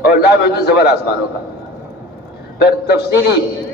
اور لامحدود سفر آسمانوں کا. پھر تفصیلی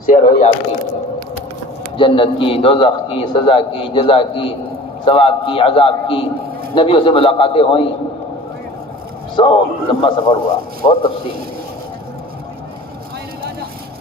سیر ہوئی آپ کی جنت کی، دوزخ کی، سزا کی، جزا کی، ثواب کی، عذاب کی، نبیوں سے ملاقاتیں ہوئیں، سب لمبا سفر ہوا، بہت تفصیل.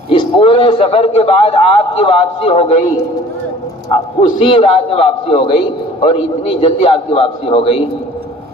اس پورے سفر کے بعد آپ کی واپسی ہو گئی، اسی رات میں واپسی ہو گئی، اور اتنی جلدی آپ کی واپسی ہو گئی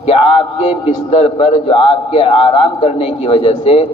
کہ آپ کے بستر پر جو آپ کے آرام کرنے کی وجہ سے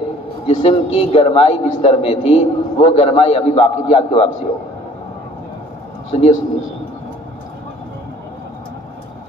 جسم کی گرمائی بستر میں تھی، وہ گرمائی ابھی باقی تھی، آپ کی واپسی ہو. سنیے سنیے سنیے،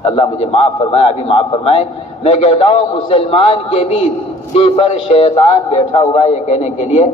اللہ مجھے معاف فرمائے، ابھی معاف فرمائے. میں کہتا ہوں مسلمان کے بھی دل پر شیطان بیٹھا ہوا ہے یہ کہنے کے لیے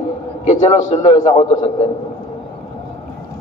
کہ چلو سن لو، ایسا ہو تو سکتا ہے.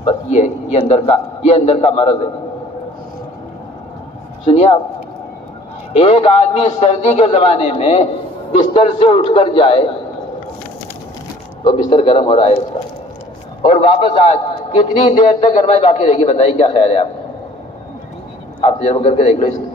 بس یہ اندر کا مرض ہے. سنیے آپ، ایک آدمی سردی کے زمانے میں بستر سے اٹھ کر جائے تو بستر گرم ہو رہا ہے اس کا، اور واپس آج کتنی دیر تک گرمائی باقی رہے گی؟ بتائیے کیا خیال ہے آپ تجربہ کر کے دیکھ لو اس کو.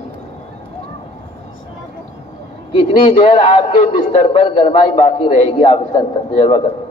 کتنی دیر آپ کے بستر پر گرمائی باقی رہے گی؟ آپ اس کا تجربہ کریں.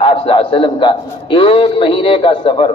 آپ صلی اللہ علیہ وسلم کا 1 مہینے کا سفر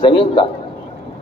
زمین کا،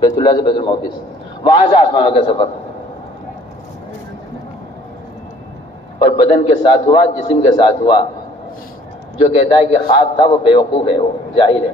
بیت اللہ سے بیت المقدس، وہاں سے آسمانوں کا سفر، اور بدن کے ساتھ ہوا، جسم کے ساتھ ہوا. جو کہتا ہے کہ خواب تھا وہ بیوقوف ہے، وہ جاہل ہے.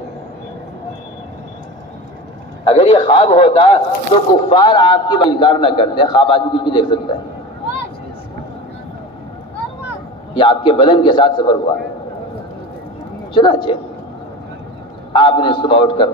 اگر یہ خواب ہوتا تو کفار آپ کی انکار نہ کرتے. خواب آدمی کچھ بھی دیکھ سکتا ہے. یہ آپ کے بدن کے ساتھ سفر ہوا. چنانچہ آپ نے صبح اٹھ کر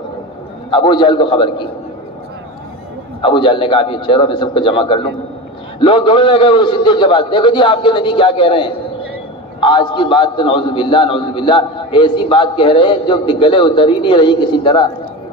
ابو جہل کو خبر کی. ابو جہل نے کہا ابھی چہروں میں سب کو جمع کر لوں. لوگ دوڑنے لگے وہ صدیق کے پاس، دیکھو جی آپ کے نبی کیا کہہ رہے ہیں. آج کی بات تو نعوذ باللہ ایسی بات کہہ رہے ہیں جو گلے اتر ہی نہیں رہی کسی طرح.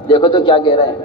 دیکھو تو کیا کہہ رہے ہیں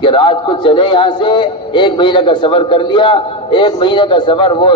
کہ رات کو چلے یہاں سے، 1 مہینے کا سفر کر لیا. 1 مہینے کا سفر وہ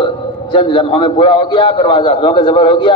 چند لمحوں میں پورا ہو گیا، پھر وہاں سے آسمانوں کا سفر ہو گیا،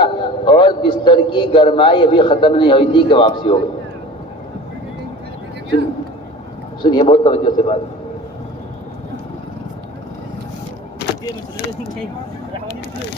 اور بستر کی گرمائی ابھی ختم نہیں ہوئی تھی کہ واپسی ہو گئی. سنیے بہت توجہ سے بات.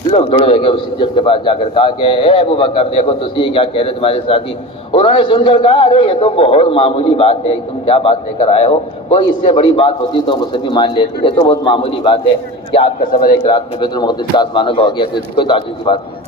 لوگ دوڑے گئے اس صدیق کے پاس، جا کر کہا کہ اے ابو بکر دیکھو تو یہ کیا کہہ رہے تمہارے ساتھی. انہوں نے سن کر کہا ارے یہ تو بہت معمولی بات ہے، تم کیا بات لے کر آئے ہو؟ کوئی اس سے بڑی بات ہوتی تو مجھ سے بھی مان لیتی. یہ تو بہت معمولی بات ہے کہ آپ کا سفر 1 رات میں بیت المقدس کا آسمانوں کا ہو گیا، کوئی تعجب کی بات نہیں.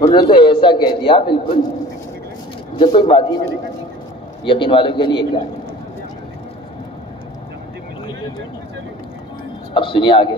انہوں نے تو ایسا کہہ دیا بالکل جب کوئی بات ہی نہیں. یقین والوں کے لیے کیا ہے. اب سنیے آگے.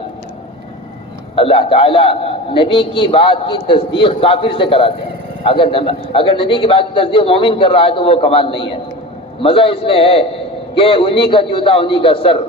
اللہ تعالیٰ نبی کی بات کی تصدیق کافر سے کراتے ہیں. اگر نبی کی بات کی تصدیق مومن کر رہا ہے تو وہ کمال نہیں ہے. مزہ اس میں ہے کہ انہی کا جوتا انہی کا سر.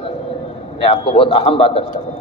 میں آپ کو بہت اہم بات کرتا ہوں.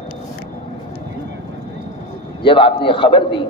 جب آپ نے خبر دی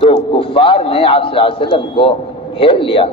تو کفار نے آپ صلی اللہ علیہ وسلم کو گھیر لیا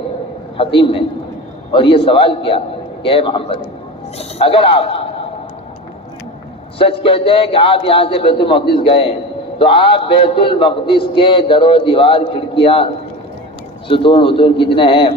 حتیم میں، اور یہ سوال کیا کہ اے محمد، اگر آپ سچ کہتے ہیں کہ آپ یہاں سے بیت المقدس گئے ہیں تو آپ بیت المقدس کے در و دیوار، کھڑکیاں، ستون وتون کتنے ہیں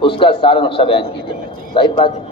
اس کا سارا نقشہ بیان کیجیے. ظاہر بات ہے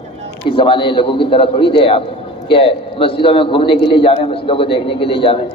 اس زمانے میں لوگوں کی طرح تھوڑی تھے آپ کہ مسجدوں میں گھومنے کے لیے جاویں، مسجدوں کو دیکھنے کے لیے جاویں.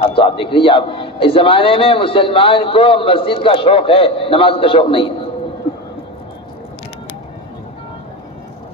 اب تو آپ دیکھ لیجیے، آپ اس زمانے میں مسلمان کو مسجد کا شوق ہے، نماز کا شوق نہیں ہے.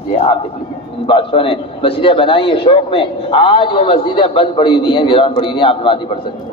جی آپ دیکھ لیجیے، ان بادشاہوں نے مسجدیں بنائی ہیں شوق میں. آج وہ مسجدیں بند پڑی ہوئی ہیں، ویران پڑی ہوئی ہیں، آپ نماز نہیں پڑھ سکتے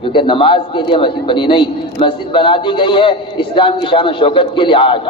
کیونکہ نماز کے لیے مسجد بنی نہیں. مسجد بنا دی گئی ہے اسلام کی شان و شوکت کے لیے. آج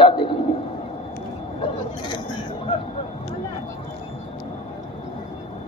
آپ دیکھ لیجیے.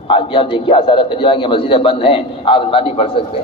آج بھی آپ دیکھیے آثار تجربہ کی مسجدیں بند ہیں، آپ نماز نہیں پڑھ سکتے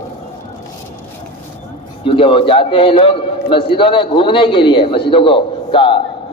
کیونکہ وہ جاتے ہیں لوگ مسجدوں میں گھومنے کے لیے، مسجدوں کو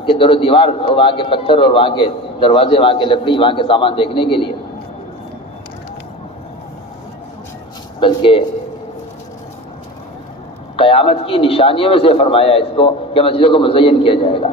کہ در و دیوار اور وہاں کے پتھر اور وہاں کے دروازے، وہاں کے لکڑی، وہاں کے سامان دیکھنے کے لیے. بلکہ قیامت کی نشانیوں میں سے فرمایا اس کو کہ مسجدوں کو مزین کیا جائے گا.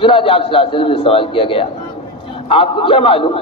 چنانچہ آپ صلی اللہ علیہ وسلم سے سوال کیا گیا، آپ کو کیا معلوم؟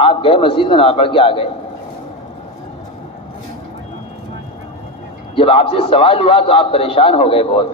آپ گئے مسجد میں نماز پڑھ کے آ گئے. جب آپ سے سوال ہوا تو آپ پریشان ہو گئے بہت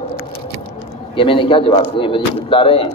کہ میں نے کیا جواب دوں؟ مجھے بتلا رہے ہیں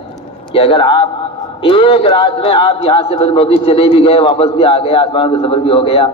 کہ اگر آپ ایک رات میں آپ یہاں سے بیت المقدس چلے بھی گئے، واپس بھی آ گئے، آسمان کا سفر بھی ہو گیا،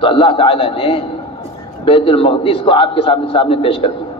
تو اللہ تعالیٰ نے بیت المقدس کو آپ کے سامنے پیش کر دیا.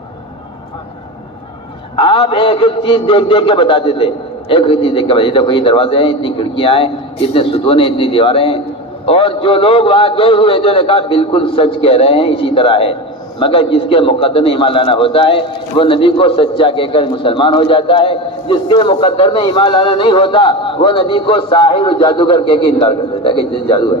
آپ ایک ایک چیز دیکھ دیکھ کے بتاتے تھے، ایک ایک چیز دیکھ کے بتاتے، دیکھو یہ دروازے ہیں، اتنی کھڑکیاں ہیں، اتنے ستون ہیں، اتنی دیواریں ہیں. اور جو لوگ وہاں گئے ہوئے تھے نے کہا بالکل سچ کہہ رہے ہیں، اسی طرح ہے. مگر جس کے مقدر میں ایمان لانا ہوتا ہے وہ نبی کو سچا کہہ کر مسلمان ہو جاتا ہے، جس کے مقدر میں ایمان لانا نہیں ہوتا وہ نبی کو ساحر و جادوگر کہہ کے انکار کر دیتا ہے کہ جس جادو ہے.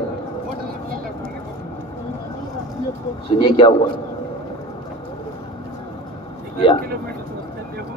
سنیے کیا ہوا.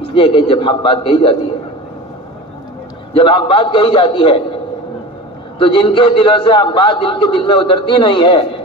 اس لیے کہ جب حق بات کہی جاتی ہے، جب حق بات کہی جاتی ہے تو جن کے دلوں سے حق بات دل کے دل میں اترتی نہیں ہے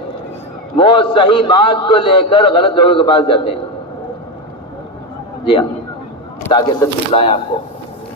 وہ صحیح بات کو لے کر غلط لوگوں کے پاس جاتے ہیں. جی ہاں، تاکہ سب بتلائیں آپ کو.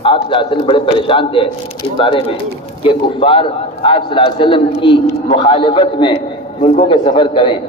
آپ صلی اللہ علیہ وسلم بڑے پریشان تھے اس بارے میں کہ کفار آپ صلی اللہ علیہ وسلم کی مخالفت میں ملکوں کے سفر کریں.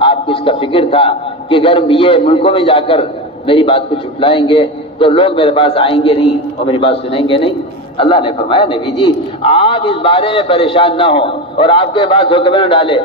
آپ کو اس کا فکر تھا کہ اگر یہ ملکوں میں جا کر میری بات کو چھٹلائیں گے تو لوگ میرے پاس آئیں گے نہیں اور میری بات سنیں گے نہیں. اللہ نے فرمایا نبی جی آپ اس بارے میں پریشان نہ ہوں اور آپ کے پاس حکم نہ ڈالے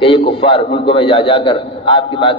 کہ یہ کفار ملکوں میں جا کر آپ کی بات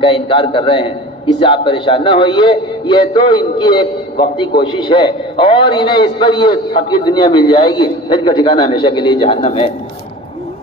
کا انکار کر رہے ہیں. اس سے آپ پریشان نہ ہوئیے، یہ تو ان کی ایک وقتی کوشش ہے اور انہیں اس پر یہ حقیر دنیا مل جائے گی، ان کا ٹھکانہ ہمیشہ کے لیے جہنم ہے.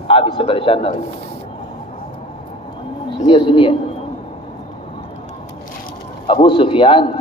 آپ اس سے پریشان نہ ہوئیے. سنیے سنیے، ابو سفیان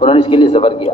انہوں نے اس کے لیے سفر کیا.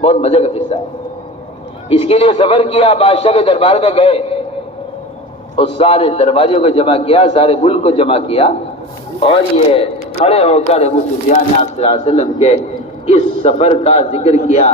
بہت مزے کا قصہ ہے. اس کے لیے سفر کیا، بادشاہ کے دربار میں گئے اور سارے دروازوں کو جمع کیا، سارے ملک کو جمع کیا اور یہ کھڑے ہو کر ابو سفیان نے آپ صلی اللہ علیہ وسلم کے اس سفر کا ذکر کیا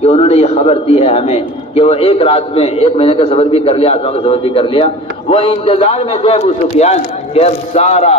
کہ انہوں نے یہ خبر دی ہے ہمیں کہ وہ ایک رات میں 1 مہینے کا سفر بھی کر لیا، آسمان کا سفر بھی کر لیا. وہ انتظار میں تھے ابو سفیان کہ اب سارا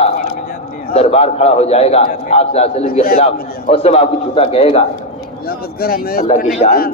دربار کھڑا ہو جائے گا آپ صلی اللہ علیہ وسلم کے خلاف اور سب آپ کو جھوٹا کہے گا. اللہ کی شان.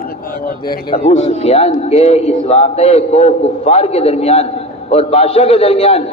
ابو سفیان کے اس واقعے کو کفار کے درمیان اور بادشاہ کے درمیان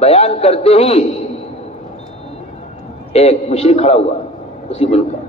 بیان کرتے ہی ایک مشرک کھڑا ہوا اسی ملک کا،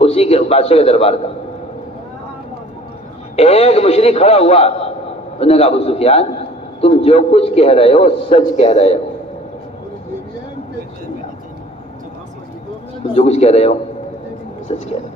اسی کے بادشاہ کے دربار کا ایک مشرک کھڑا ہوا. انہوں نے کہا ابو سفیان تم جو کچھ کہہ رہے ہو سچ کہہ رہے ہو، تم جو کچھ کہہ رہے ہو سچ کہہ رہے ہو،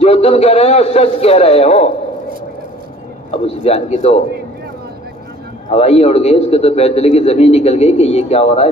جو تم کہہ رہے ہو سچ کہہ رہے ہو. ابو سفیان کی تو ہوائیں اڑ گئی، اس کے تو پیدل کی زمین نکل گئی کہ یہ کیا ہو رہا ہے.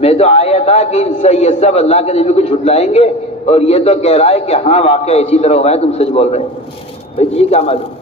میں تو آیا تھا کہ یہ سب اللہ کے نبی کو جھٹلائیں گے اور یہ تو کہہ رہا ہے کہ ہاں واقعہ اسی طرح ہوا ہے، تم سچ بول رہے ہو. بھائی یہ کیا معلوم؟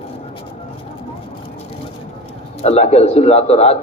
اللہ کے رسول راتوں رات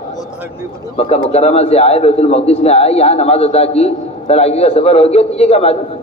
مکہ مکرمہ سے آئے، بیت المقدس میں آئے، یہاں نماز ادا کی، پھر آگے کا سفر ہو گیا، تجھے کیا معلوم؟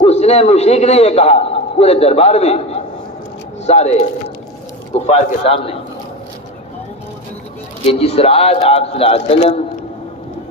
اس نے مشرک نے یہ کہا پورے دربار میں سارے کفار کے سامنے کہ جس رات آپ صلی اللہ علیہ وسلم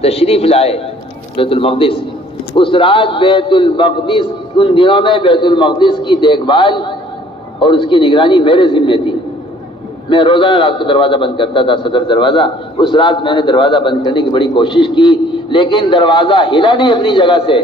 تشریف لائے بیت المقدس، اس رات بیت المقدس، ان دنوں میں بیت المقدس کی دیکھ بھال اور اس کی نگرانی میرے ذمہ تھی. میں روزانہ رات کو دروازہ بند کرتا تھا، صدر دروازہ. اس رات میں نے دروازہ بند کرنے کی بڑی کوشش کی لیکن دروازہ ہلا نہیں اپنی جگہ سے.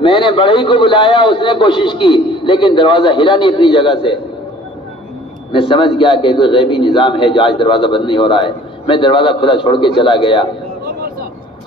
میں نے بڑھئی کو بلایا، اس نے کوشش کی لیکن دروازہ ہلا نہیں اپنی جگہ سے. میں سمجھ گیا کہ کوئی غیبی نظام ہے جو آج دروازہ بند نہیں ہو رہا ہے. میں دروازہ کھلا چھوڑ کے چلا گیا.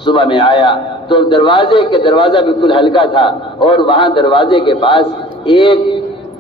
صبح میں آیا تو دروازہ بالکل ہلکا تھا اور وہاں دروازے کے پاس ایک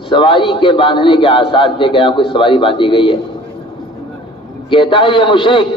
سواری کے باندھنے کے آثار تھے کہ یہاں کوئی سواری باندھی گئی ہے. کہتا ہے یہ مشرک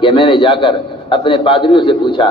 کہ میں نے جا کر اپنے پادریوں سے پوچھا.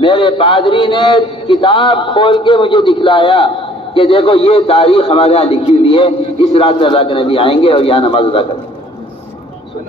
میرے پادری نے کتاب کھول کے مجھے دکھلایا کہ دیکھو یہ تاریخ ہمارے یہاں لکھی ہوئی ہے، اس رات میں اللہ کے نبی آئیں گے اور یہاں نماز ادا کریں گے.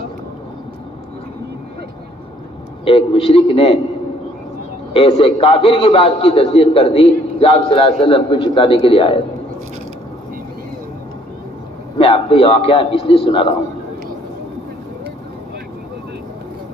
ایک مشرک نے ایسے کافر کی بات کی تصدیق کر دی جو آپ صلی اللہ علیہ وسلم کو چھٹانے کے لیے آئے تھے. میں آپ کو یہ واقعہ اس لیے سنا رہا ہوں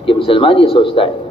کہ مسلمان یہ سوچتا ہے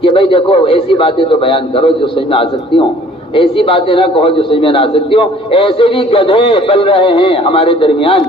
کہ بھائی دیکھو ایسی باتیں تو بیان کرو جو سمجھ میں آ سکتی ہوں، ایسی باتیں نہ کہو جو سمجھ میں نہ آ سکتی ہوں. ایسے بھی گدھے پل رہے ہیں ہمارے درمیان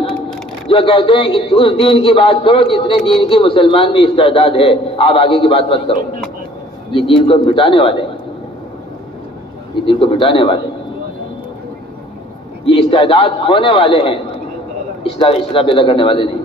جو کہتے ہیں کہ اس دین کی بات کرو جتنے دین کی مسلمان میں استعداد ہے، آپ آگے کی بات مت کرو. یہ دین کو مٹانے والے ہیں، یہ دین کو مٹانے والے ہیں، یہ استعداد کھونے والے ہیں، اسلام پیدا کرنے والے نہیں.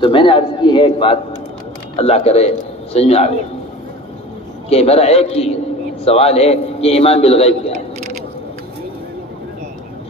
تو میں نے عرض کی ہے ایک بات، اللہ کرے سمجھ میں آئے، کہ میرا ایک ہی سوال ہے کہ ایمان بالغیب کیا ہے.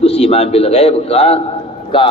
اس ایمان بالغیب کا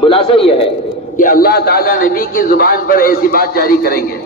خلاصہ یہ ہے کہ اللہ تعالیٰ نبی کی زبان پر ایسی بات جاری کریں گے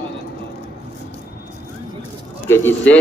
کہ جس سے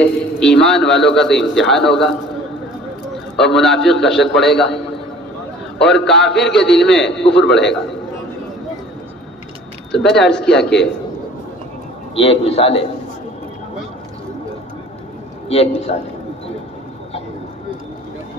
ایمان والوں کا تو امتحان ہوگا اور منافق کا شک پڑے گا اور کافر کے دل میں کفر بڑھے گا. تو میں نے عرض کیا کہ یہ ایک مثال ہے، یہ ایک مثال ہے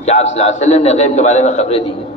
کہ آپ صلی اللہ علیہ وسلم نے غیب کے بارے میں خبریں دی ہیں.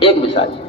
ایک مثال ہے.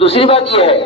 دوسری بات یہ ہے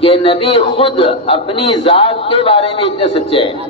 کہ نبی خود اپنی ذات کے بارے میں اتنے سچے ہیں،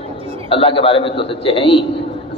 اللہ کے بارے میں تو سچے ہیں ہی،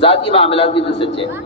ذاتی معاملات بھی اتنے سچے ہیں.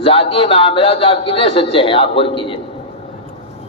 ذاتی معاملات آپ کتنے سچے ہیں آپ غور کیجئے.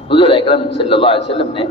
حضور اکرم صلی اللہ علیہ وسلم نے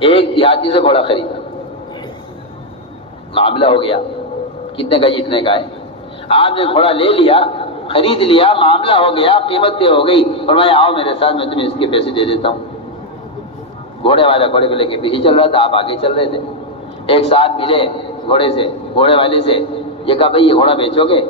ایک دیہاتی سے گھوڑا خریدا، معاملہ ہو گیا، کتنے کا؟ اتنے کا ہے. آپ نے گھوڑا لے لیا، خرید لیا، معاملہ ہو گیا، قیمت طے ہو گئی، فرمایا آؤ میرے ساتھ، میں تمہیں اس کے پیسے دے دیتا ہوں. گھوڑے والا گھوڑے کو لے کے پیچھے چل رہا تھا، آپ آگے چل رہے تھے. ایک ساتھ ملے گھوڑے والے سے، یہ کہا بھائی یہ گھوڑا بیچو گے؟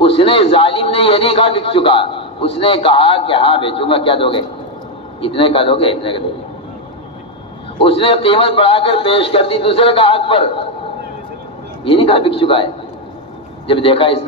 اس نے، ظالم نے یہ نہیں کہا بک چکا، اس نے کہا کہ ہاں بیچوں گا. کیا دو گے؟ اتنے کا دو گے؟ اتنے کا دو گے. اس نے قیمت بڑھا کر پیش کر دی دوسرے کا حق پر، یہ نہیں کہا بک چکا ہے. جب دیکھا اس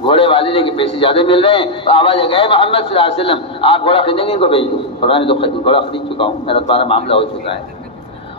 گھوڑے والے نے کہ پیسے زیادہ مل رہے ہیں تو آواز گئے محمد صلی اللہ علیہ وسلم آپ گھوڑا خریدیں گے؟ ان کو بھیج دو. فرمایا میں تو گھوڑا خرید چکا ہوں، میرا تمہارا معاملہ ہو چکا ہے.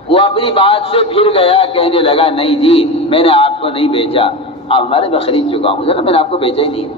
وہ اپنی بات سے پھر گیا، کہنے لگا نہیں جی میں نے آپ کو نہیں بیچا، آپ ہمارے میں خرید چکا ہوں. میں نے آپ کو بیچا ہی نہیں ہے.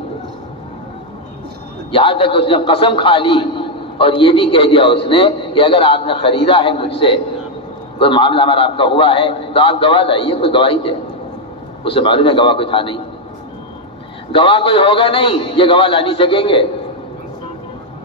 یہاں تک اس نے قسم کھا لی اور یہ بھی کہہ دیا اس نے کہ اگر آپ نے خریدا ہے مجھ سے، کوئی معاملہ ہمارا آپ کا ہوا ہے تو آپ گواہ لائیے، کوئی گواہی دے. اسے معلوم ہے گواہ کوئی تھا نہیں، گواہ کوئی ہوگا نہیں، یہ گواہ لا نہیں سکیں گے.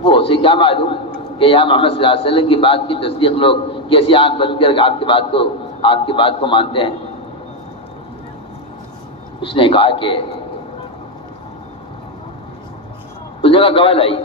وہ اسے کیا معلوم کہ یہاں محمد صلی اللہ علیہ وسلم کی بات کی تصدیق لوگ کیسی آنکھ بند کر آپ کی بات کو مانتے ہیں. اس نے کہا کہ اس نے کہا گواہ لائی.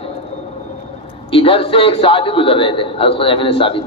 ادھر سے ایک صحابی گزر رہے تھے، حضرت امین ثابت.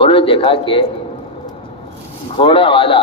انہوں نے دیکھا کہ گھوڑا والا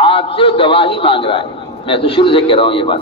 آپ سے گواہی مانگ رہا ہے. میں تو شروع سے کہہ رہا ہوں یہ بات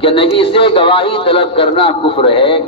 کہ نبی سے گواہی طلب کرنا کفر ہے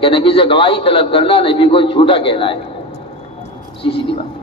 کہ نبی سے گواہی طلب کرنا نبی کو جھوٹا کہنا ہے. سیدھی بات.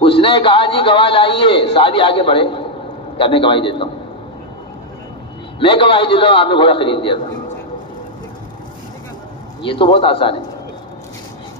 اس نے کہا جی گواہ لائیے. صحابی آگے بڑھے کہ میں گواہی دیتا ہوں، میں گواہی دیتا ہوں آپ نے گھوڑا خرید دیا تھا. یہ تو بہت آسان ہے،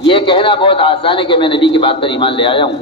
یہ کہنا بہت آسان ہے کہ میں نبی کی بات پر ایمان لے آیا ہوں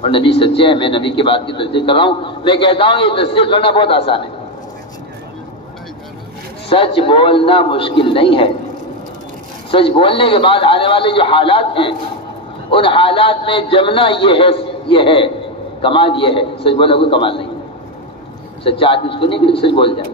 اور نبی سچے ہیں، میں نبی کی بات کی تصدیق کر رہا ہوں. میں کہتا ہوں یہ تصدیق کرنا بہت آسان ہے. سچ بولنا مشکل نہیں ہے. سچ بولنے کے بعد آنے والے جو حالات ہیں ان حالات میں جمنا یہ ہے کمال. یہ ہے سچ بولنا کوئی کمال نہیں. سچا آدمی اس کو نہیں کہ سچ بول جائے،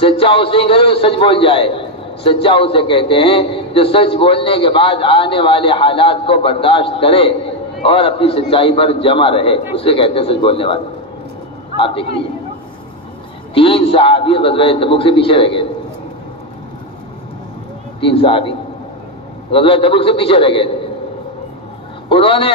سچا اسے ہی کرے سچ بول جائے. سچا اسے کہتے ہیں جو سچ بولنے کے بعد آنے والے حالات کو برداشت کرے اور اپنی سچائی پر جمع رہے، اسے کہتے ہیں سچ بولنے والے. آپ دیکھ لیجیے 3 صحابی غزوہ تبوک سے پیچھے رہ گئے تھے. 3 صحابی غزوہ تبوک سے پیچھے رہ گئے تھے. انہوں نے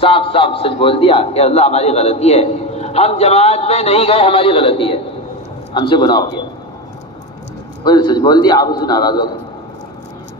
صاف صاف سچ بول دیا کہ اللہ ہماری غلطی ہے، ہم جماعت میں نہیں گئے، ہماری غلطی ہے، ہم سے گناہ ہو گیا. انہوں نے سچ بول دیا، آپ اس سے ناراض ہو گئے.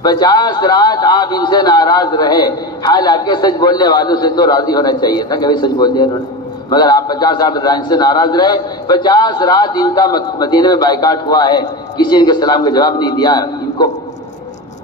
50 رات آپ ان سے ناراض رہے، حالانکہ سچ بولنے والوں سے تو راضی ہونا چاہیے تھا کہ بھائی سچ بول دیا انہوں نے، مگر آپ 50 رات ان سے ناراض رہے. 50 رات ان کا مدینے میں بائیکاٹ ہوا ہے، کسی نے سلام کا جواب نہیں دیا.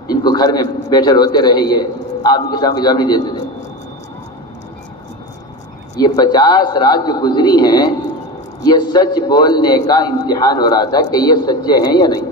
ان کو گھر میں بیٹھے روتے رہے، یہ آپ ان کے سلام کا جواب نہیں دیتے تھے. یہ 50 رات جو گزری ہیں یہ سچ بولنے کا امتحان ہو رہا تھا کہ یہ سچے ہیں یا نہیں.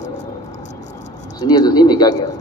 سنیے تو صحیح میں کیا کہہ رہا ہوں.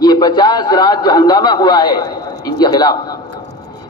یہ 50 رات جو ہنگامہ ہوا ہے ان کے خلاف،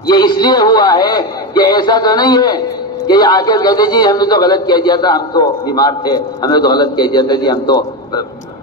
یہ اس لیے ہوا ہے کہ ایسا تو نہیں ہے کہ یہ آ کے کہتے جی ہم نے تو غلط کہہ دیا تھا، ہم تو بیمار تھے، ہم نے تو غلط کہہ دیا تھا جی، ہم تو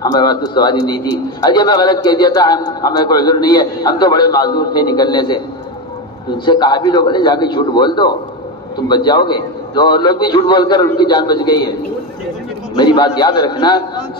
ہمارے پاس تو سواری نہیں تھی، اجے میں غلط کہہ دیا تھا، ہمیں کوئی عذر نہیں ہے، ہم تو بڑے معذور تھے نکلنے سے۔ ان سے کہا بھی لوگوں نے جا کے جھوٹ بول دو تم بچ جاؤ گے، تو اور لوگ بھی جھوٹ بول کر ان کی جان بچ گئی ہے۔ میری بات یاد رکھنا،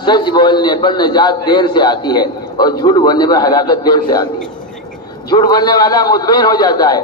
سچ بولنے پر نجات دیر سے آتی ہے اور جھوٹ بولنے پر ہلاکت دیر سے آتی ہے۔ جھوٹ بولنے والا مطمئن ہو جاتا ہے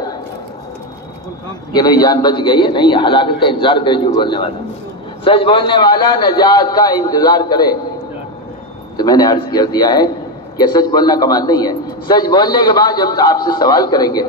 کہ میری جان بچ گئی ہے، نہیں، ہلاکت کا انتظار کرے جھوٹ بولنے والا۔ سچ بولنے والا نجات کا انتظار کرے۔ تو میں نے عرض کر دیا ہے کہ سچ بولنا کمال نہیں ہے۔ سچ بولنے کے بعد جب آپ سے سوال کریں گے،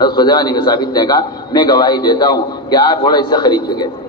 خزیمہ بن ثابت نے کہا میں گواہی دیتا ہوں کہ آپ گھوڑا اس سے خرید چکے تھے۔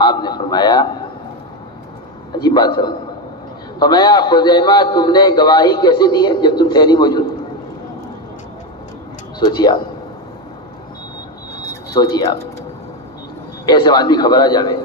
آپ نے فرمایا، عجیب بات سمجھ، فرمایا خزیمہ تم نے گواہی کیسے دی ہے جب تم تھے نہیں موجود؟ سوچیے آپ، ایسے آدمی گھبرا جائے،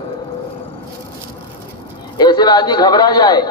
ایسے میں آدمی گھبرا جائے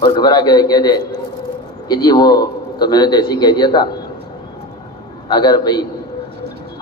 اور گھبرا کے کہہ دے کہ جی وہ تو میں نے تو ایسے ہی کہہ دیا تھا۔ اگر بھائی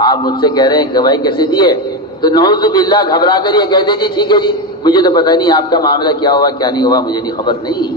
آپ مجھ سے کہہ رہے ہیں گواہی کیسے دیے، تو نعوذ باللہ گھبرا کر یہ کہہ دے جی ٹھیک ہے جی، مجھے تو پتہ نہیں آپ کا معاملہ کیا ہوا کیا نہیں ہوا، مجھے نہیں خبر نہیں۔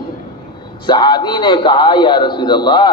صحابی نے کہا یا رسول اللہ،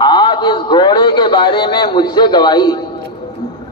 آپ اس گھوڑے کے بارے میں مجھ سے گواہی،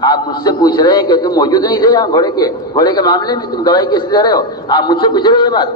آپ مجھ سے پوچھ رہے ہیں کہ تم موجود نہیں تھے یہاں گھوڑے کے معاملے میں، تم گواہی کیسے دے رہے ہو؟ آپ مجھ سے پوچھ رہے ہیں یہ بات؟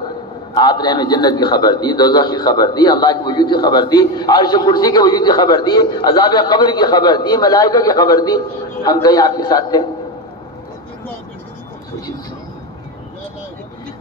آپ نے ہمیں جنت کی خبر دی، دوزخ کی خبر دی، اللہ کے وجود کی خبر دی، عرش کرسی کے وجود کی خبر دی، عذاب قبر کی خبر دی، ملائکہ کی خبر دی، ہم کہیں آپ کے ساتھ تھے؟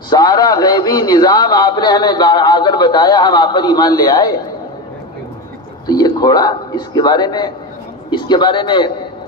سارا غیبی نظام آپ نے ہمیں آ کر بتایا، ہم آپ پر ایمان لے آئے۔ تو یہ گھوڑا اس کے بارے میں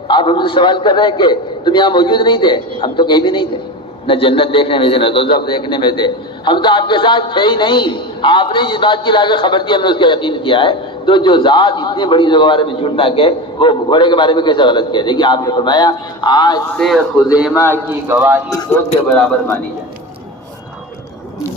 آپ ہم سے سوال کر رہے کہ تم یہاں موجود نہیں تھے؟ ہم تو کہیں بھی نہیں تھے، نہ جنت دیکھنے میں تھے نہ دوزخ دیکھنے میں تھے، ہم تو آپ کے ساتھ تھے ہی نہیں۔ آپ نے جس بات کی لا کے خبر دی ہم نے اس کا یقین کیا ہے۔ تو جو ذات اتنی بڑی جگہ کے بارے میں جھوٹ نہ کہے، وہ گھوڑے کے بارے میں کیسے غلط کہہ دے گی؟ آپ نے فرمایا آج سے خزیمہ کی گواہی 2 کے برابر مانی جائے۔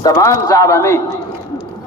تمام صحابہ میں،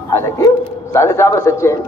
حالانکہ سارے صحابہ سچے ہیں،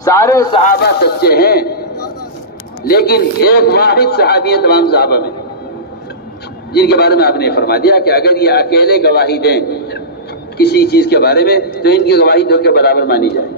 سارے صحابہ سچے ہیں، لیکن ایک واحد صحابی ہے تمام صحابہ میں جن کے بارے میں آپ نے فرما دیا کہ اگر یہ اکیلے گواہی دیں کسی چیز کے بارے میں تو ان کی گواہی 2 کے برابر مانی جائے۔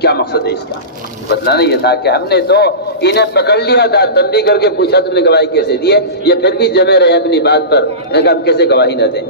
کیا مقصد ہے اس کا؟ بتلانا یہ تھا کہ ہم نے تو انہیں پکڑ لیا تھا، تنبیہ کر کے پوچھا تم نے گواہی کیسے دی ہے، یہ پھر بھی جمے رہے اپنی بات پر کہ ہم کیسے گواہی نہ دیں۔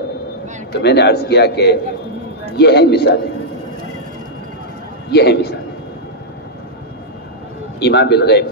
تو میں نے عرض کیا کہ یہ ہے مثالیں، یہ ہے مثالیں ایمان بالغیب۔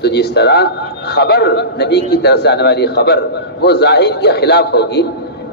تو جس طرح خبر نبی کی طرف سے آنے والی خبر وہ ظاہر کے خلاف ہوگی،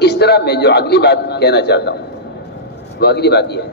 اس طرح میں جو اگلی بات کہنا چاہتا ہوں وہ اگلی بات یہ ہے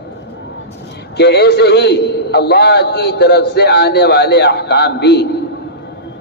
کہ ایسے ہی اللہ کی طرف سے آنے والے احکام بھی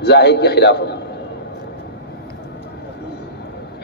ظاہر کے خلاف ہوگا۔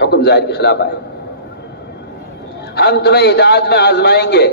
حکم ظاہر کے خلاف آئے، ہم تمہیں اطاعت میں آزمائیں گے،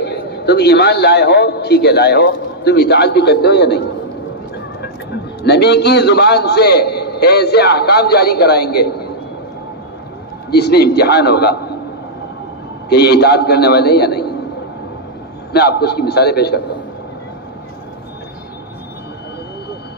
تم ایمان لائے ہو ٹھیک ہے، لائے ہو، تم اطاعت بھی کرتے ہو یا نہیں؟ نبی کی زبان سے ایسے احکام جاری کرائیں گے جس میں امتحان ہوگا کہ یہ اطاعت کرنے والے ہیں یا نہیں۔ میں آپ کو اس کی مثالیں پیش کرتا ہوں۔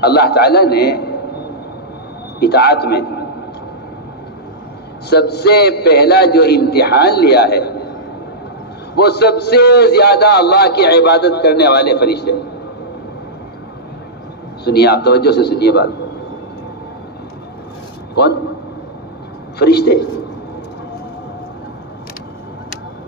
اللہ تعالیٰ نے اطاعت میں سب سے پہلا جو امتحان لیا ہے وہ سب سے زیادہ اللہ کی عبادت کرنے والے فرشتے۔ سنیے آپ توجہ سے سنیے بات، کون؟ فرشتے،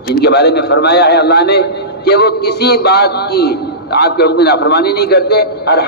جن کے بارے میں فرمایا ہے اللہ نے کہ وہ کسی بات کی آپ کے حکم نافرمانی نہیں کرتے، ہر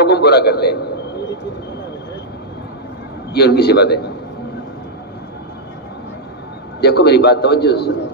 حکم پورا کرتے ہیں، یہ ان کی صفت ہے۔ دیکھو میری بات توجہ سے سنو،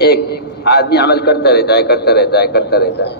ایک آدمی عمل کرتا رہتا ہے،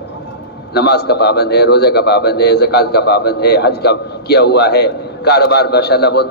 نماز کا پابند ہے، روزے کا پابند ہے، زکوٰۃ کا پابند ہے، حج کا کیا ہوا ہے، کاروبار ماشاءاللہ بہت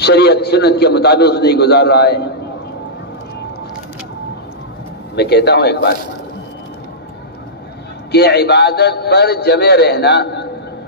شریعت سنت کے مطابق زندگی گزار رہا ہے۔ میں کہتا ہوں ایک بات کہ عبادت پر جمے رہنا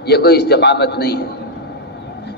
یہ کوئی استقامت نہیں ہے۔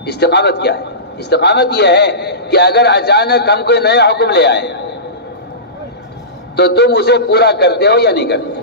استقامت کیا ہے؟ استقامت یہ ہے کہ اگر اچانک ہم کوئی نیا حکم لے آئے تو تم اسے پورا کرتے ہو یا نہیں کرتے؟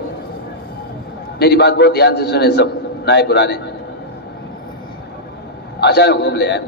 میری بات بہت دھیان سے سنیں سب نائے پرانے. اچانک حکم لے آئے.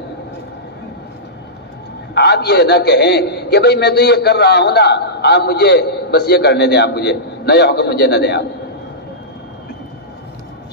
آپ یہ نہ کہیں کہ بھئی میں تو یہ کر رہا ہوں نا، آپ مجھے بس یہ کرنے دیں، آپ مجھے نیا حکم مجھے نہ دیں. آپ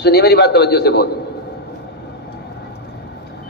سنیے میری بات توجہ سے بہت.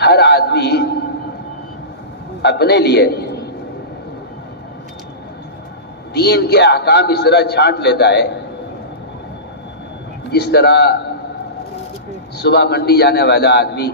ہر آدمی اپنے لیے دین کے احکام اس طرح چھانٹ لیتا ہے جس طرح صبح منڈی جانے والا آدمی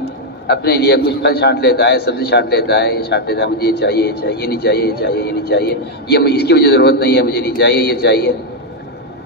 اپنے لیے کچھ پھل چھانٹ لیتا ہے، سبزی چھانٹ لیتا ہے، یہ چھانٹ لیتا ہے، مجھے یہ چاہیے، یہ چاہیے، یہ نہیں چاہیے، یہ چاہیے، یہ نہیں چاہیے، یہ اس کی مجھے ضرورت نہیں ہے، مجھے نہیں چاہیے، یہ چاہیے.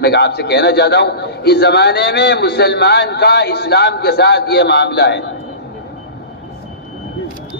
میں آپ سے کہنا چاہتا ہوں اس زمانے میں مسلمان کا اسلام کے ساتھ یہ معاملہ ہے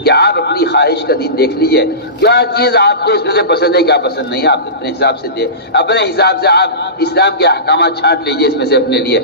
کہ آپ اپنی خواہش کا دین دیکھ لیجئے، کیا چیز آپ کو اس میں سے پسند ہے، کیا پسند نہیں ہے، آپ اپنے حساب سے اپنے حساب سے آپ اسلام کے احکامات چھانٹ لیجئے اس میں سے اپنے لیے.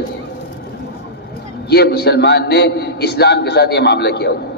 یہ مسلمان نے اسلام کے ساتھ یہ معاملہ کیا ہوگا.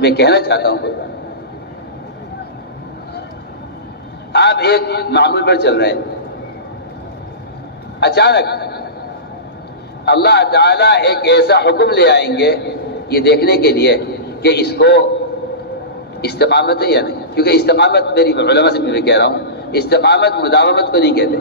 میں کہنا چاہتا ہوں کوئی بات. آپ ایک معمول پر چل رہے ہیں، اچانک اللہ تعالیٰ ایک ایسا حکم لے آئیں گے یہ دیکھنے کے لیے کہ اس کو استقامت ہے یا نہیں. کیونکہ استقامت میری علماء سے میں کہہ رہا ہوں، استقامت مداومت کو نہیں کہتے.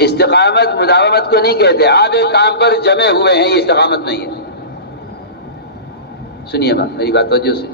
استقامت مداومت کو نہیں کہتے. آپ ایک کام پر جمے ہوئے ہیں، یہ استقامت نہیں ہے. سنیے بات، میری بات توجہ سے.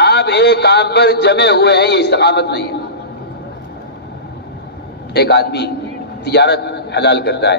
آپ ایک کام پر جمے ہوئے ہیں، یہ استقامت نہیں ہے. ایک آدمی تجارت حلال کرتا ہے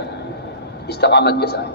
استقامت کے ساتھ،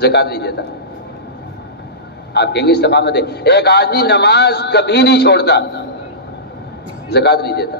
زکوٰۃ نہیں دیتا، آپ کہیں گے استقامت ہے. ایک آدمی نماز کبھی نہیں چھوڑتا، زکوٰۃ نہیں دیتا،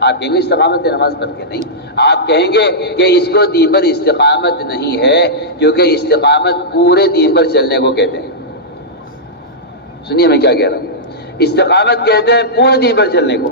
آپ کہیں گے استقامت ہے نماز پڑھ کے؟ نہیں، آپ کہیں گے کہ اس کو دین پر استقامت نہیں ہے، کیونکہ استقامت پورے دین پر چلنے کو کہتے ہیں. سنیے میں کیا کہہ رہا ہوں. استقامت کہتے ہیں پورے دین پر چلنے کو.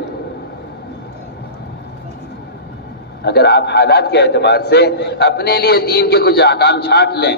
اگر آپ حالات کے اعتبار سے اپنے لیے دین کے کچھ احکام چھانٹ لیں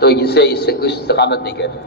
تو اسے کچھ استقامت نہیں کہتے.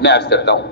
میں عرض کرتا ہوں،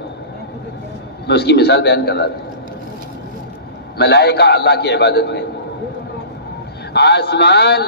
میں اس کی مثال بیان کر رہا تھا. ملائکہ اللہ کی عبادت میں، آسمان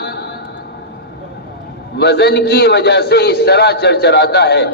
وزن کی وجہ سے اس طرح چرچراتا ہے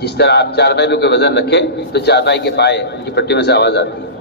جس طرح آپ چارپائی میں کوئی وزن رکھیں تو چارپائی کے پائے ان کی پٹی میں سے آواز آتی ہے،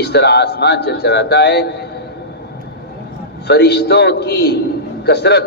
اس طرح آسمان چرچراتا ہے. فرشتوں کی کثرت،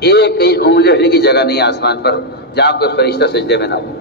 ایک کہیں انگلی رکھنے کی جگہ نہیں آسمان پر جہاں کوئی فرشتہ سجدے میں نہ ہو.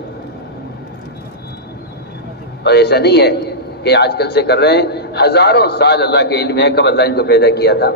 اور ایسا نہیں ہے کہ آج کل سے کر رہے ہیں، ہزاروں سال اللہ کے علم ہے کب اللہ ان کو پیدا کیا تھا.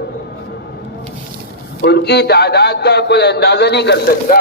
ان کی تعداد کا کوئی اندازہ نہیں کر سکتا.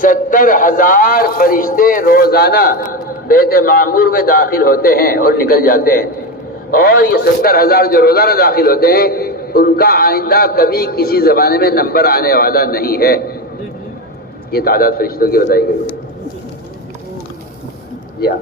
70,000 فرشتے روزانہ بیت معمور میں داخل ہوتے ہیں اور نکل جاتے ہیں، اور یہ 70,000 جو روزانہ داخل ہوتے ہیں ان کا آئندہ کبھی کسی زمانے میں نمبر آنے والا نہیں ہے. یہ تعداد فرشتوں کی بتائی گئی. جی ہاں،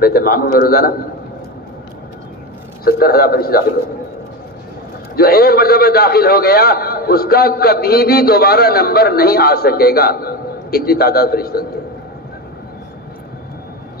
بیت معمور میں روزانہ 70,000 فرشتے داخل ہوتے ہیں. جو ایک مرتبہ داخل ہو گیا اس کا کبھی بھی دوبارہ نمبر نہیں آ سکے گا، اتنی تعداد فرشتوں کی.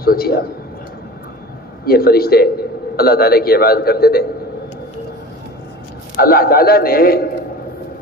سوچیے آپ، یہ فرشتے اللہ تعالیٰ کی عبادت کرتے تھے. اللہ تعالیٰ نے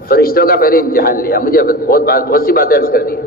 فرشتوں کا پہلے امتحان لیا. مجھے بہت سی باتیں عرض کرنی ہے.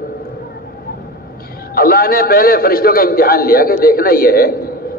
اللہ نے پہلے فرشتوں کا امتحان لیا کہ دیکھنا یہ ہے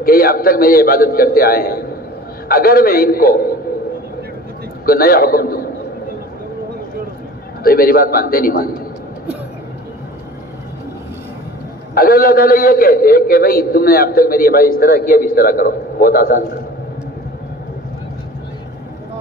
کہ یہ اب تک میری عبادت کرتے آئے ہیں، اگر میں ان کو کوئی نیا حکم دوں تو یہ میری بات مانتے نہیں مانتے. اگر اللہ تعالیٰ یہ کہتے کہ بھئی تم نے اب تک میری عبادت اس طرح کی، اب اس طرح کرو، بہت آسان تھا،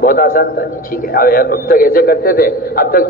بہت آسان تھا. ٹھیک ہے، اب تک ایسے کرتے تھے، اب تک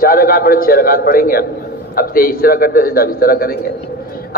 4 رکعت پڑھے 6 رکعت پڑھیں گے، اب اس طرح کرتے تھے، اب اس طرح کریں گے.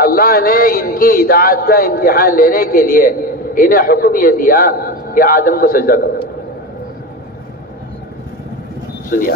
اللہ نے ان کی اطاعت کا امتحان لینے کے لیے انہیں حکم یہ دیا کہ آدم کو سجدہ کرو. سنیے،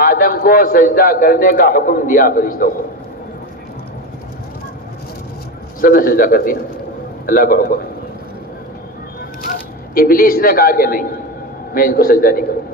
آدم کو سجدہ کرنے کا حکم دیا فرشتوں کو. سب نے سجدہ کر دیا، اللہ کا حکم ہے. ابلیس نے کہا کہ نہیں، میں ان کو سجدہ نہیں کروں.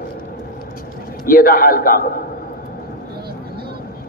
یہ تھا حال کام.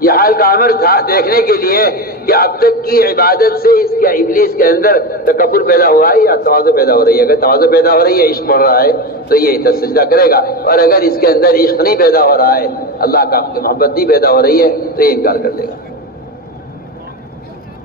یہ حال کا امر تھا دیکھنے کے لیے کہ اب تک کی عبادت سے اس کے ابلیس کے اندر تکبر پیدا ہوا ہے یا تواضع پیدا ہو رہی ہے. اگر تواضع پیدا ہو رہی ہے، عشق بڑھ رہا ہے تو یہ سجدہ کرے گا، اور اگر اس کے اندر عشق نہیں پیدا ہو رہا ہے، اللہ کا محبت نہیں پیدا ہو رہی ہے تو یہ انکار کر دے گا.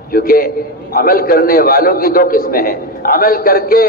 کیونکہ عمل کرنے والوں کی دو قسمیں ہیں، عمل کر کے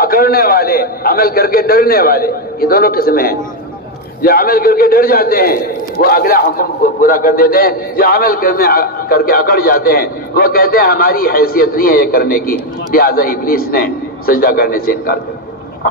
اکڑنے والے، عمل کر کے ڈرنے والے، یہ دونوں قسمیں ہیں. جو عمل کر کے ڈر جاتے ہیں وہ اگلا حکم کو پورا کر دیتے ہیں، جو عمل کر کے اکڑ جاتے ہیں وہ کہتے ہیں ہماری حیثیت نہیں ہے یہ کرنے کی، لہٰذا ابلیس نے سجدہ کرنے سے انکار کر دیا.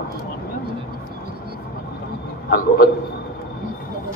ہم بہت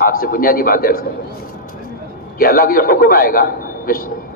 آپ سے بنیادی بات عرض کرتے ہیں کہ اللہ کا جو حکم آئے گا،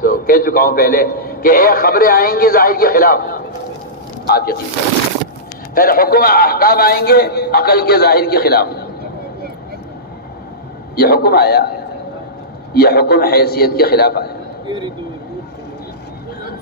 تو کہہ چکا ہوں پہلے کہ ایک خبریں آئیں گی ظاہر کے خلاف، آپ یقین کریں، پھر حکم احکام آئیں گے عقل کے ظاہر کے خلاف. یہ حکم آیا، یہ حکم حیثیت کے خلاف آیا.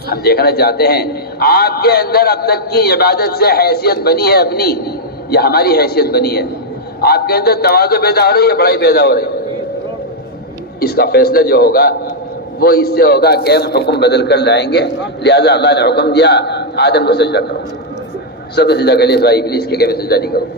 ہم دیکھنا چاہتے ہیں آپ کے اندر اب تک کی عبادت سے حیثیت بنی ہے اپنی یا ہماری حیثیت بنی ہے؟ آپ کے اندر تواضع پیدا ہو رہی ہے، بڑائی پیدا ہو رہی ہے؟ اس کا فیصلہ جو ہوگا وہ اس سے ہوگا کہ ہم حکم بدل کر لائیں گے. لہذا اللہ نے حکم دیا آدم کو سجدہ کرو، سب نے سجدہ کر لیا سوائے ابلیس کے، کہ میں سجدہ نہیں کروں.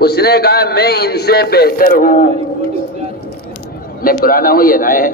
اس نے کہا میں ان سے بہتر ہوں، میں پرانا ہوں یہ نیا ہے،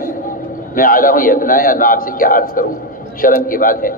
میں اعلیٰ ہوں یہ ادنا ہے، میں آپ سے کیا عرض کروں، شرم کی بات ہے.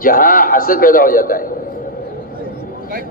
جہاں حسد پیدا ہو جاتا ہے،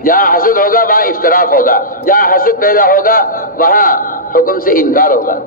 جہاں حسد ہوگا وہاں افتراق ہوگا، جہاں حسد پیدا ہوگا وہاں حکم سے انکار ہوگا.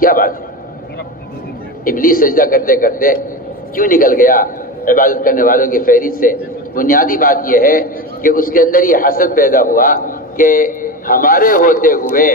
کیا بات ہے؟ ابلیس سجدہ کرتے کرتے کیوں نکل گیا عبادت کرنے والوں کی فہرست سے؟ بنیادی بات یہ ہے کہ اس کے اندر یہ حسد پیدا ہوا کہ ہمارے ہوتے ہوئے،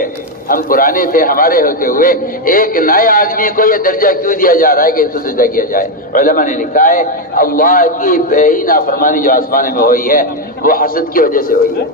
ہم پرانے تھے، ہمارے ہوتے ہوئے ایک نئے آدمی کو یہ درجہ کیوں دیا جا رہا ہے کہ اس کو سجدہ کیا جائے. علماء نے لکھا ہے اللہ کی پہلی نافرمانی جو آسمان میں ہوئی ہے وہ حسد کی وجہ سے ہوئی ہے.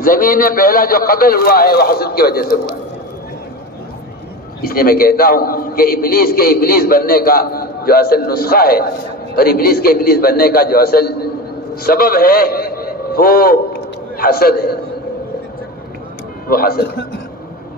زمین میں پہلا جو قتل ہوا ہے وہ حسد کی وجہ سے ہوا ہے. اس لیے میں کہتا ہوں کہ ابلیس کے ابلیس بننے کا جو اصل نسخہ ہے اور ابلیس کے ابلیس بننے کا جو اصل سبب ہے وہ حسد ہے. وہ حسد ہے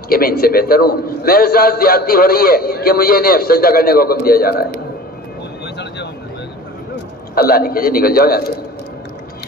کہ میں ان سے بہتر ہوں، میرے ساتھ زیادتی ہو رہی ہے کہ مجھے انہیں سجدہ کرنے کا حکم دیا جا رہا ہے. اللہ نے کہا نکل جاؤ یہاں سے.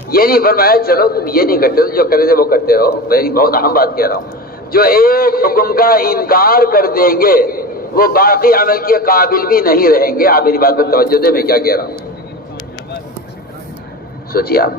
یہ نہیں فرمایا چلو تم یہ نہیں کرتے جو کرے تھے وہ کرتے رہو. میں بہت اہم بات کہہ رہا ہوں، جو ایک حکم کا انکار کر دیں گے وہ باقی عمل کے قابل بھی نہیں رہیں گے. آپ میری بات پر توجہ دیں، میں کیا کہہ رہا ہوں. سوچیے آپ،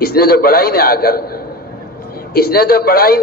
اس نے تو بڑائی میں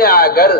آ کر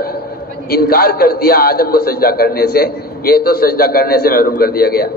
انکار کر دیا آدم کو سجدہ کرنے سے، یہ تو سجدہ کرنے سے محروم کر دیا گیا.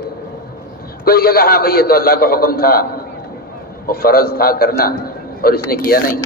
کوئی کہے گا ہاں بھئی یہ تو اللہ کا حکم تھا، وہ فرض تھا کرنا اور اس نے کیا نہیں.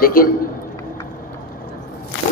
لیکن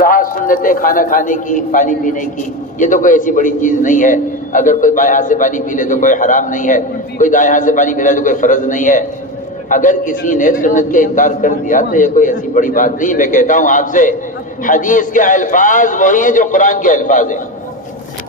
رہا سنت کھانا کھانے کی، پانی پینے کی، یہ تو کوئی ایسی بڑی چیز نہیں ہے. اگر کوئی بائیں ہاتھ سے پانی پی لے تو کوئی حرام نہیں ہے، کوئی دائیں ہاتھ سے پانی پی لے تو کوئی فرض نہیں ہے. اگر کسی نے سنت کے انکار کر دیا تو یہ کوئی ایسی بڑی بات نہیں. میں کہتا ہوں آپ سے حدیث کے الفاظ وہی ہیں جو قرآن کے الفاظ ہیں.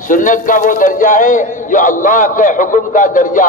سنت کا وہ درجہ ہے جو اللہ کے حکم کا درجہ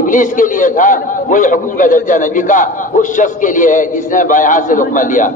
ابلیس کے لیے تھا، وہی حکم کا درجہ نبی کا اس شخص کے لیے ہے جس نے بائیں ہاتھ سے لقمہ لیا.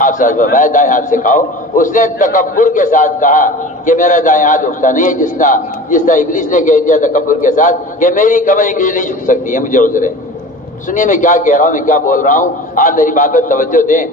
آپ ساتھ میں دائیں ہاتھ سے کھاؤ. اس نے تکبر کے ساتھ کہا کہ میرا دائیں ہاتھ اٹھتا نہیں ہے، جس طرح ابلیس نے کہہ دیا تکبر کے ساتھ کہ میری کمر ایک لیے نہیں جھک سکتی ہے، مجھے عذر ہے. سنیے میں کیا کہہ رہا ہوں، میں کیا بول رہا ہوں، آپ میری بات پر توجہ دیں.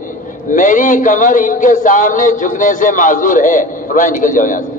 میری کمر ان کے سامنے جھکنے سے معذور ہے، فرمایا نکل جاؤ یہاں سے.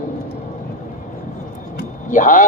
یہاں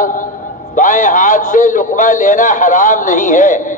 بائیں ہاتھ سے لقمہ لینا حرام نہیں ہے،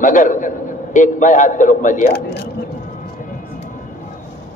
مگر ایک بائیں ہاتھ کا لقمہ لیا.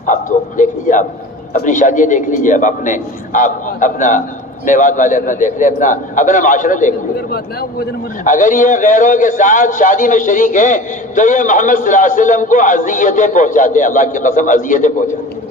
آپ تو دیکھ لیجیے، آپ اپنی شادیاں دیکھ لیجیے، اب آپ اپنا میوات والے اپنا دیکھ لیں، اپنا معاشرہ دیکھ لیں. اگر یہ غیروں کے ساتھ شادی میں شریک ہیں تو یہ محمد صلی اللہ علیہ وسلم کو اذیتیں پہنچاتے ہیں. اللہ کی قسم اذیتیں پہنچاتے ہیں.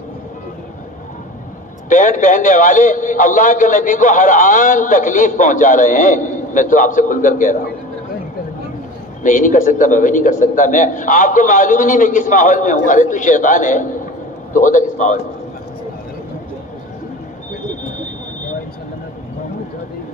پینٹ پہننے والے اللہ کے نبی کو ہر آن تکلیف پہنچا رہے ہیں. میں تو آپ سے کھل کر کہہ رہا ہوں، میں یہ نہیں کر سکتا، میں وہ نہیں کر سکتا. میں آپ کو معلوم ہی نہیں میں کس ماحول میں ہوں. ارے تو شیطان ہے تو ہوتا کس ماحول میں؟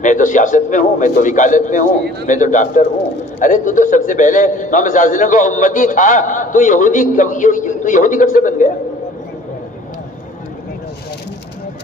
میں تو سیاست میں ہوں، میں تو وکالت میں ہوں، میں تو ڈاکٹر ہوں. ارے تو سب سے پہلے محمد صلی اللہ علیہ وسلم کا امتی تھا. تو یہودی کب سے بن گیا؟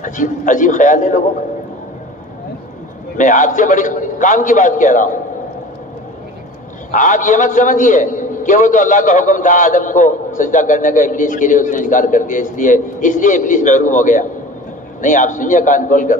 عجیب عجیب خیال ہے لوگوں کا. میں آپ سے بڑی کام کی بات کہہ رہا ہوں. آپ یہ مت سمجھیے کہ وہ تو اللہ کا حکم تھا آدم کو سجدہ کرنے کا، ابلیس کے لیے اس نے انکار کر دیا، اس لیے ابلیس محروم ہو گیا. نہیں، آپ سنیے کان کھول کر.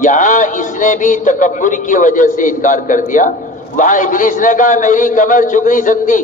یہاں اس نے بھی تکبر کی وجہ سے انکار کر دیا. وہاں ابلیس نے کہا میری کمر جھک نہیں سکتی.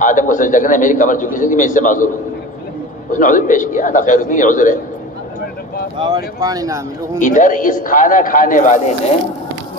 آدم کو سجدہ کرنا میری کمر جھک نہیں سکتی، میں اس سے معذور ہوں. اس نے عذر پیش کیا، اللہ خیر میں یہ عذر ہے. ادھر اس کھانا کھانے والے نے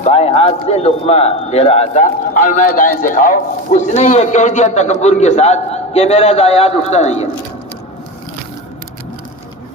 بائیں ہاتھ سے لقمہ لے رہا تھا اور میں دائیں سے کھاؤ. اس نے یہ کہہ دیا تکبر کے ساتھ کہ میرا دائیں ہاتھ اٹھتا نہیں ہے،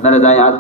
میرا دائیں ہاتھ.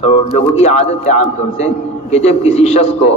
تو لوگوں کی عادت ہے عام طور سے کہ جب کسی شخص کو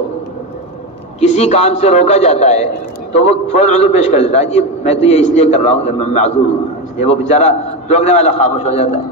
کسی کام سے روکا جاتا ہے تو وہ فوراً عذر پیش کر دیتا ہے، جی میں تو یہ اس لیے کر رہا ہوں کہ میں معذور ہوں. اس لیے وہ بیچارہ ٹوکنے والا خاموش ہو جاتا ہے.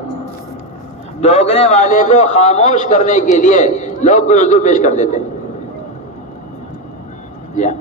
ٹوکنے والے کو خاموش کرنے کے لیے لوگ کوئی عذر پیش کر دیتے ہیں. جی ہاں،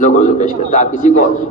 لوگ عذر پیش کرتے ہیں. آپ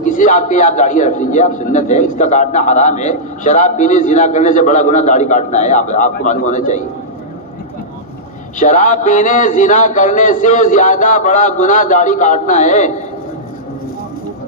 کسی آپ کے آپ داڑھی رکھ لیجیے، آپ سنت ہے، اس کا کاٹنا حرام ہے. شراب پینے زنا کرنے سے بڑا گناہ داڑھی کاٹنا ہے، آپ کو معلوم ہونا چاہیے. شراب پینے زنا کرنے سے زیادہ بڑا گناہ داڑھی کاٹنا ہے.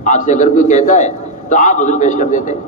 آپ سے اگر کوئی کہتا ہے تو آپ عذر پیش کر دیتے ہیں،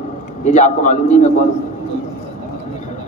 یہ جی آپ کو معلوم نہیں میں کون ہوں.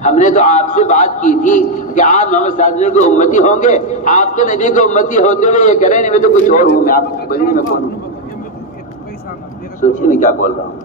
ہم نے تو آپ سے بات کی تھی کہ آپ محمد صلی اللہ علیہ وسلم کے امتی ہوں گے. آپ تو نبی کے امتی ہوتے ہوئے یہ کریں نہیں میں تو کچھ اور ہوں، میں آپ کو بولیں میں کون ہوں. سوچیے میں کیا بول رہا ہوں.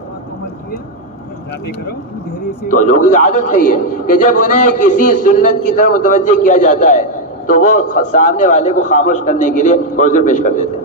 تو لوگوں کی عادت ہے یہ کہ جب انہیں کسی سنت کی طرف متوجہ کیا جاتا ہے تو وہ سامنے والے کو خاموش کرنے کے لیے عذر پیش کر دیتے ہیں.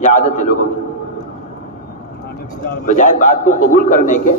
یہ عادت ہے لوگوں کی، بجائے بات کو قبول کرنے کے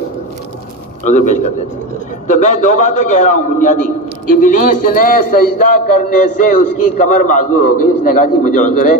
عذر پیش کر دیتے ہیں. تو میں دو باتیں کہہ رہا ہوں بنیادی. ابلیس نے سجدہ کرنے سے اس کی کمر معذور ہو گئی. اس نے کہا جی مجھے عذر ہے،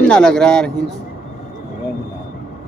نہ لگ رہا ہے.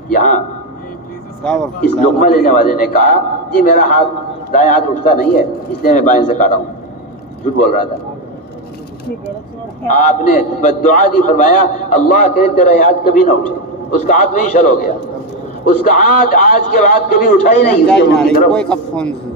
یہاں اس لقمہ لینے والے نے کہا جی میرا ہاتھ دائیں ہاتھ اٹھتا نہیں ہے، اس لیے میں بائیں سے کھا رہا ہوں. جھوٹ بول رہا تھا. آپ نے بددعا دی، فرمایا اللہ کرے تیرا ہاتھ کبھی نہ اٹھے. اس کا ہاتھ نہیں شل ہو گیا، اس کا ہاتھ آج کے بعد کبھی اٹھا ہی نہیں.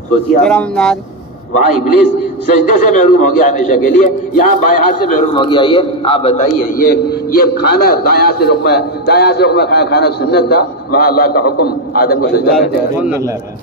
سوچیے وہاں ابلیس سجدے سے محروم ہو گیا ہمیشہ کے لیے، یہاں بائیں ہاتھ سے محروم ہو گیا. یہ آپ بتائیے یہ کھانا دائیں ہاتھ سے لقمہ کھانا سنت تھا، وہاں اللہ کا حکم آدم کو سجدہ کرنے.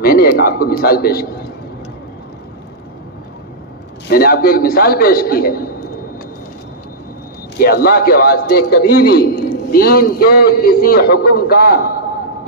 میں نے ایک آپ کو مثال پیش کی، میں نے آپ کو ایک مثال پیش کی ہے کہ اللہ کے واسطے کبھی بھی دین کے کسی حکم کا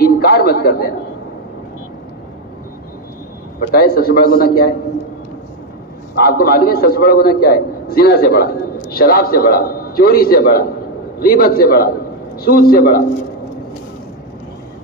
انکار مت کر دینا. بتائیں سب سے بڑا گناہ کیا ہے؟ آپ کو معلوم ہے سب سے بڑا گناہ کیا ہے؟ زنا سے بڑا، شراب سے بڑا، چوری سے بڑا، غیبت سے بڑا، سود سے بڑا.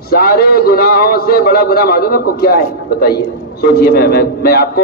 سارے گناہوں سے بڑا گناہ معلوم ہے کو کیا ہے؟ بتائیے، سوچئے. میں آپ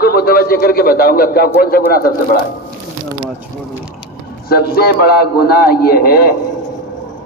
کو متوجہ کر کے بتاؤں گا کیا کون سا گناہ سب سے بڑا ہے. سب سے بڑا گناہ یہ ہے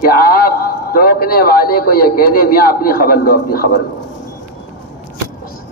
کہ آپ ٹوکنے والے کو یہ کہہ دیں میاں اپنی خبر لو، اپنی خبر لو.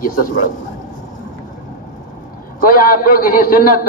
یہ سب سے بڑا گناہ ہے. کوئی آپ کو کسی سنت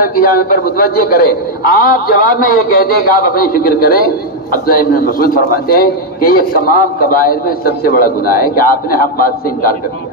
پر متوجہ کرے، آپ جواب میں یہ کہہ دیں کہ آپ اپنی فکر کریں. عبداللہ ابن مسعود فرماتے ہیں کہ یہ تمام کبائر میں سب سے بڑا گناہ ہے کہ آپ نے حق بات سے انکار کر دیا.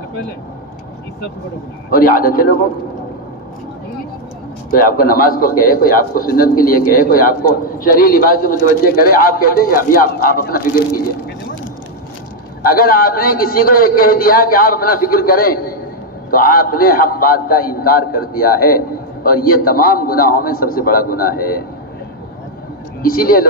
اور یہ عادت ہے لوگوں کی. کوئی آپ کو نماز کو کہے، کوئی آپ کو سنت کے لیے کہے، کوئی آپ کو شرعی لباس سے متوجہ کرے، آپ کہتے ہیں ابھی آپ اپنا فکر کیجئے. اگر آپ نے کسی کو یہ کہہ دیا کہ آپ اپنا فکر کریں تو آپ نے حق بات کا انکار کر دیا ہے، اور یہ تمام گناہوں میں سب سے بڑا گناہ ہے. اسی لیے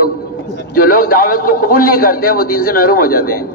جو لوگ دعوت کو قبول نہیں کرتے وہ دین سے محروم ہو جاتے ہیں،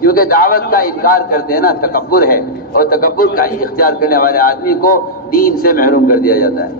کیونکہ دعوت کا انکار کر دینا تکبر ہے، اور تکبر کا اختیار کرنے والے آدمی کو دین سے محروم کر دیا جاتا ہے.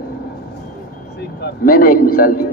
میں نے ایک مثال دی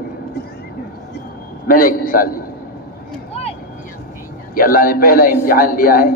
کہ اللہ نے پہلا امتحان لیا ہے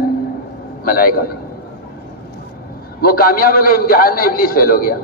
ملائکہ کا. وہ کامیاب ہو گئے امتحان میں، ابلیس فیل ہو گیا.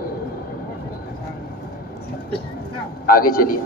آگے چلیے.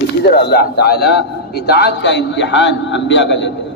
اسی طرح اللہ تعالیٰ اطاعت کا امتحان انبیاء کا لیتے ہیں.